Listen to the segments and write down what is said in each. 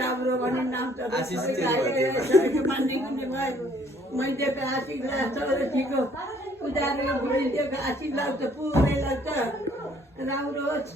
राम्रो भन्ने नाम त मान्ने कुनै भयो मैदेको आशिक लाग्छ ठिको उधारो बुढीदेको आशिक लाग्छ पुरै लाग्छ राम्रो होस्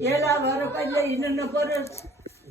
हेला भएर कहिले हिँड्नु नपरोस्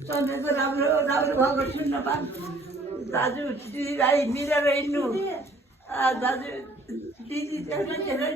सधैँको राम्रो राम्रो भएको सुन्न पाऊँ दाजु दिदीभाइ मिलेर हिँड्नु दाजु दिदी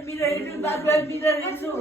मिलेर हिँड्नु दाजुभाइ मिलेर हिँड्नु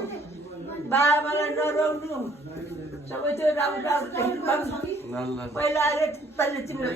बाबालाई नराउनु सबै त्यो राम्रो राम्रो पहिला अरे पहिला तिम्रो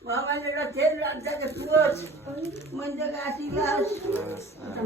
भगवान्ले तेल राख्दा पुगोस् मान्छेको आशिक लागोस्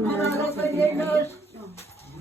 नराम्रो कहिले नहोस्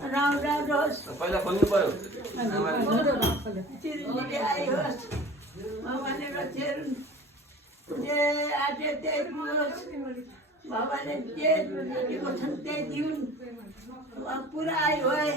राम्रो राम्रो होस् पहिला खोल्नु पर्यो चिरजिरी आइहोस् भगवान्ले तेल जे आटे त्यही पुगोस् भगवान्ले जे दिएको छन् त्यही दिउन् पुरा आयो है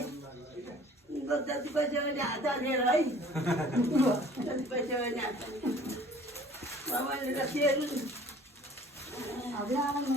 जति पैसा भने हात हालेर है जति पैसा भने हात भगवान्ले तेल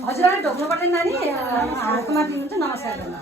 हजुरले ढोक्नुपर्छ नानी हातमा दिनुहुन्छ नमस्कार गर्नु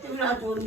तिम्रो हात हुनु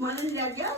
मलाई लाग्यो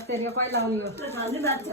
तेरियो कहिले आउने हो धन्यवाद छ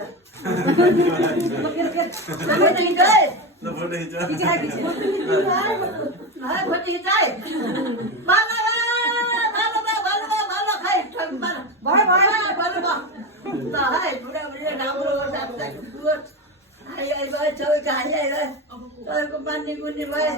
मान्ने गुन्ने भए